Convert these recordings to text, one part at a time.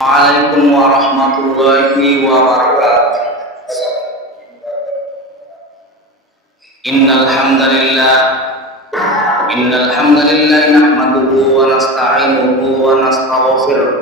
Waalaikum warahmatullahi wabarakatuh. Innal hamdalillah nahmaduhu wa nasta'inuhu wa nastaghfiruh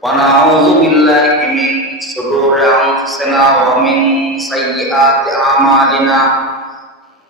wa na'udzu billahi min shururi anfusina wa min sayyiati a'malina.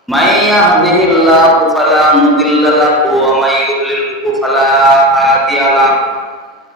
May yahdihillahu fala mudilla lahu wa may yudlilhu fala hadiya lahu.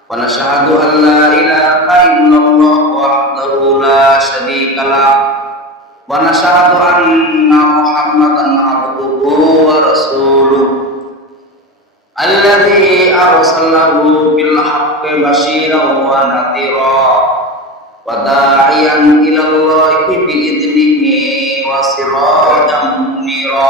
Wa nashhadu an la ilaha illallah wahdahu la syarika lahu wa nashhadu anna Muhammadan abduhu wa rasuluh alladzi arsalahu bil haqqi basyiran wa nadhira wa da'iyan ila Allahi bi idnihi wa sirajan munira.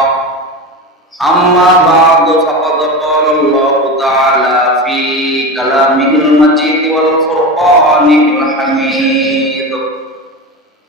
Amma ba'du, faqad qala Allah ta'ala fi kalamihil majid wal furqanil hamid.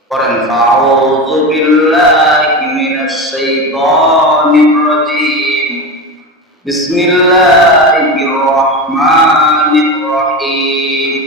Qur'an fa'udzu billahi minasy syaithanir rajim. Bismillahirrahmanirrahim.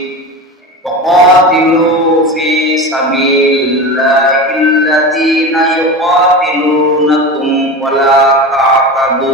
Waqatilu fi sabilillahi alladziina yuqatilunakum wa la ta'tadu.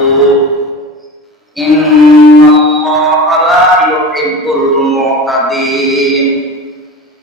Innallaha la yuhibbul mu'tadin.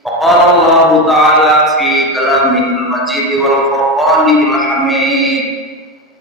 Waqala Allah ta'ala fi kalamihil majid wal furqanil hamid.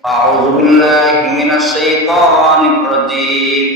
A'udzu billahi minasy syaithanir rajim.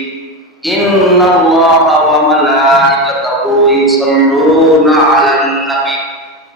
Innallaha wa malaikatahu yusholluna 'alan nabi.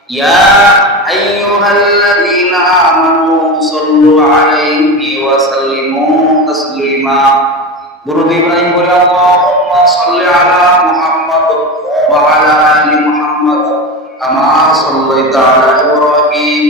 Ya ayyuhalladzina amanu shollu 'alaihi wa sallimu taslima. Guru Ibrahim boleh Allahumma sholli 'ala Muhammad wa 'ala ali Muhammad kama shallaita 'ala Ibrahim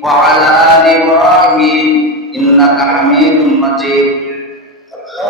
wa 'ala ali Ibrahim innaka Hamidum Majid.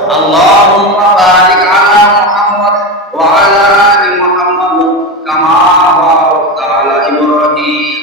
Allahumma barik 'ala Muhammad wa 'ala ali Muhammad kama barakta 'ala Ibrahim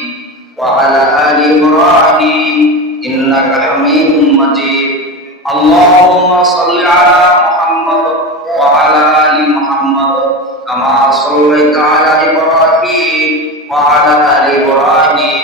wa 'ala ali Ibrahim innaka Hamidum Majid. Allahumma sholli 'ala Muhammad wa 'ala ali Muhammad kama shallaita 'ala Ibrahim wa 'ala ali Ibrahim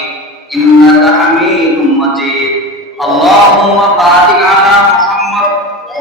innaka Hamidum Majid. Allahumma barik 'ala Muhammad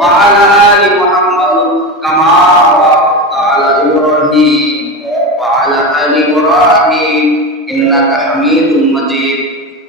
wa 'ala ali Muhammad kama barakta 'ala Ibrahim wa 'ala ali Ibrahim innaka Hamidum Majid.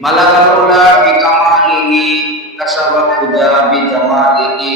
Malakal ula bi kamalihi kasyabat huda bi jamalihi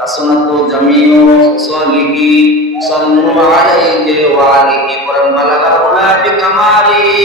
kasunatu jami'u solihi sallu 'alaihi wa alihi wa malakal ula bi kamalihi.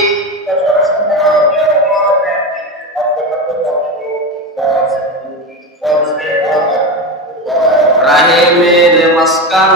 Rahe mere maskan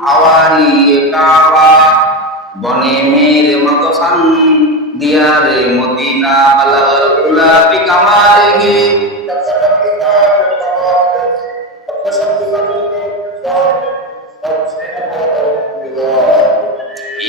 awali kawa bone mere makafan diyare Madinah balagul ula bi kamalihi.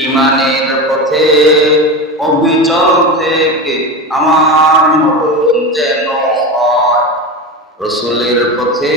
ইমানের পথে অবিচল থেকে আমার মরণ যেন হয়, রাসূলের পথে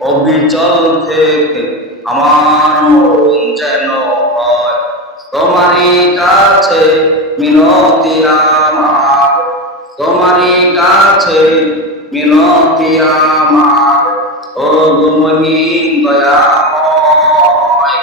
অবিচল থেকে আমার মরণ যেন হয়। তোমারই কাছে মিনতি আমার, তোমারই কাছে মিনতি আমার, ও মহিম দয়াময়।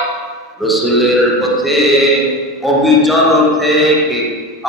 রাসূলের পথে অবিচল থেকে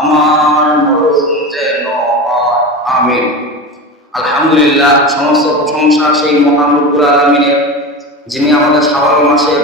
আমার মরণ যেন হয়। আমিন। আলহামদুলিল্লাহ, সমস্ত প্রশংসা সেই মহান রব্বুল আলামিনের, যিনি আমাদের শাওয়াল মাসের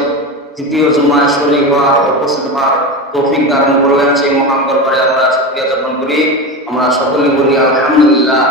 তৃতীয় জুমায় শরীক হওয়ার উপস্থিত হওয়ার তৌফিক দান করলেন। সেই মহান দরবারে আমরা শুকরিয়া জ্ঞাপন করি। আমরা সকলে বলি আলহামদুলিল্লাহ।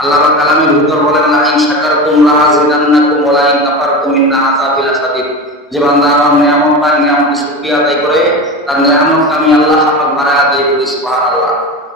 আল্লাহ কালামের ভিতর বলেন, লা ইন শাকারতুম লাযিদান্নাকুম ওয়া লা ইন কাফারতুম ইন্না আযাবি লাশাদীদ। যে বান্দা আমার নিয়ামত পায়, নিয়ামতের শুকরিয়া আদায় করে, তার নিয়ামত আমি আল্লাহ পাক বাড়ায় আদায় করি, সুবহানাল্লাহ।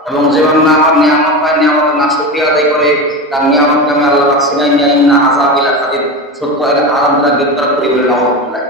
এবং যে বান্দা আমার নিয়ামত পায়, নিয়ামতের না শুকরিয়া আদায় করে, তার নিয়ামতকে আমি আল্লাহ পাক সিনাই নিয়া ইন্না আযাবি লাশাদীদ, সত্য এর আযাব দ্বারা গ্রেফতার করি বলে নাউযুবিল্লাহ।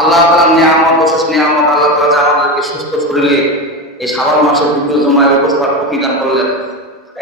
আল্লাহ তাআলার নিয়ামত, বিশেষ নিয়ামত আল্লাহ তাআলা আমাদেরকে সুস্থ শরীরে এই শাওয়াল মাসের তৃতীয় জুমায় উপস্থিত প্রতিদান করলেন।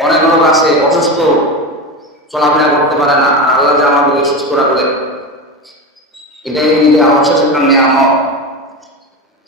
অনেক লোক আছে অসুস্থ, চলাফেরা করতে পারে না, আর আল্লাহ যে আমাদেরকে সুস্থ রাখলেন, এটাই অবশেষ একটা নিয়ামত।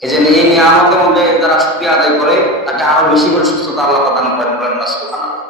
এই জন্য এই নিয়ামতের মধ্যে যারা শুকরিয়া আদায় করে তাকে আরো বেশি করে সুস্থতা আল্লাহ প্রদান করেন না সুবহানাল্লাহ।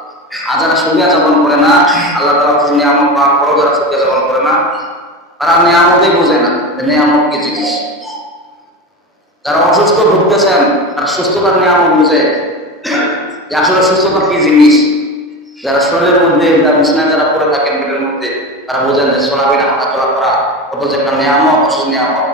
আর যারা শুকরিয়া যাপন করে না, আল্লাহ তাআলা নিয়ামত পাওয়ার পরও যারা শুকরিয়া যাপন করে না, তারা নিয়ামতেই বোঝে না নিয়ামত কি জিনিস। যারা অসুস্থ ভুগতেছেন তারা সুস্থতার নিয়ামত বুঝে যে আসলে সুস্থতা কি জিনিস। যারা শরীরের মধ্যে বিছানায় যারা পড়ে থাকেন বেডের মধ্যে, তারা বোঝেন যে চলাফেরা হাঁটাচলা করা কত যে একটা নিয়ামত, অসুস্থ নিয়ামত।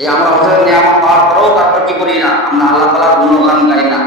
এই আমরা অসুস্থ নিয়ামত পাওয়ার পরেও তারপর কি করি না, আমরা আল্লাহ তাআলার গুণগান গাই না,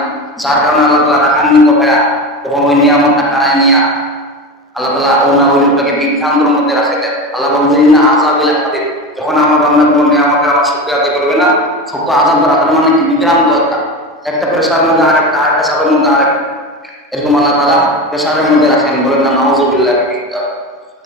যার কারণে আল্লাহ তাআলা রাগান্বিত হয়ে তখন ওই নিয়ামতটা কারায় নিয়ে আল্লাহ তাআলা ওই লোকটাকে বিভ্রান্তের মধ্যে রাখে দেন। আল্লাহ বলছেন না আযাবিল হাদিদ, যখন আমার বান্দা কোনো নিয়ামতের আমার শুকরিয়া আদায় করবে না, সত্য আযাব দ্বারা, তার মানে কি বিভ্রান্ত একটা প্রেশার মধ্যে আরেকটা, আরেকটা চাপের মধ্যে আরেকটা, এরকম আল্লাহ তাআলা প্রেশারের মধ্যে রাখেন। বলেন না নাউযুবিল্লাহ।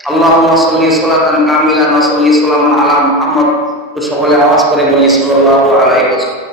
আল্লাহুম্মা সাল্লি সালাতান কামিলান ওয়া সাল্লি সালামান আলা মুহাম্মদ। তো সকলে আওয়াজ করে বলি সাল্লাল্লাহু আলাইহি ওয়াসাল্লাম।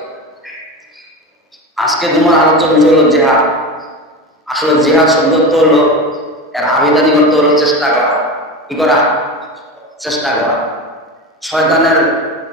আজকে তোমার আলোচ্য বিষয় হলো জিহাদ। আসলে জিহাদ শব্দ তো হলো, এর আবিধানিক অর্থ হলো চেষ্টা করা। কি করা? চেষ্টা করা। শয়তানের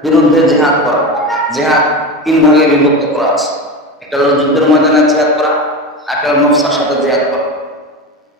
বিরুদ্ধে জিহাদ করা। জিহাদ তিন ভাগে বিভক্ত করা আছে। একটা হলো যুদ্ধের ময়দানে জিহাদ করা, একটা হলো নফসের সাথে জিহাদ করা।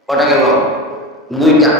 কয়টা গেল? দুইটা।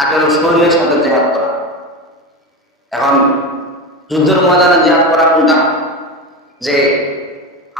একটা হলো শরীরের সাথে জিহাদ করা। এখন যুদ্ধের ময়দানে জিহাদ করা কোনটা? যে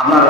আপনার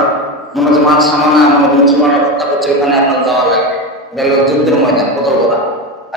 মনে হচ্ছে মান সামান্য আমার মুসলমান হত্যা করছে, ওখানে আপনার যাওয়া লাগবে, এটা হলো যুদ্ধের ময়দান, কোথাও করা।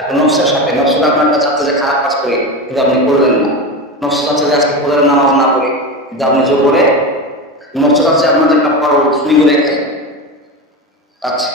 একটা নফসের সাথে, নফসটা আপনার কাছে চাচ্ছে যে খারাপ কাজ করি, কিন্তু আপনি করলেন না। নফস চাচ্ছে যে আজকে ফজরের নামাজ না করি, কিন্তু আপনি জোর করে নফস চাচ্ছে আপনাদের একটা পর চুরি করে খাই। আচ্ছা,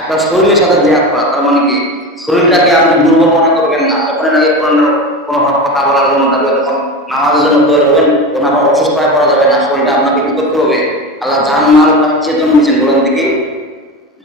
একটা শরীরের সাথে জিহাদ করা, তার মানে কি শরীরটাকে আপনি দুর্বল মনে করবেন না। যখন আগে কোনো কথা বলার জন্য থাকবে, তখন নামাজের জন্য তৈরি হবেন, তখন আবার অসুস্থ হয়ে পড়া যাবে না। শরীরটা আপনাকে কি করতে হবে? আল্লাহ জান মাল কিসের জন্য দিয়েছেন বলেন দিকে?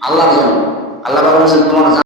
আল্লাহর জন্য। আল্লাহ বলেছেন তোমার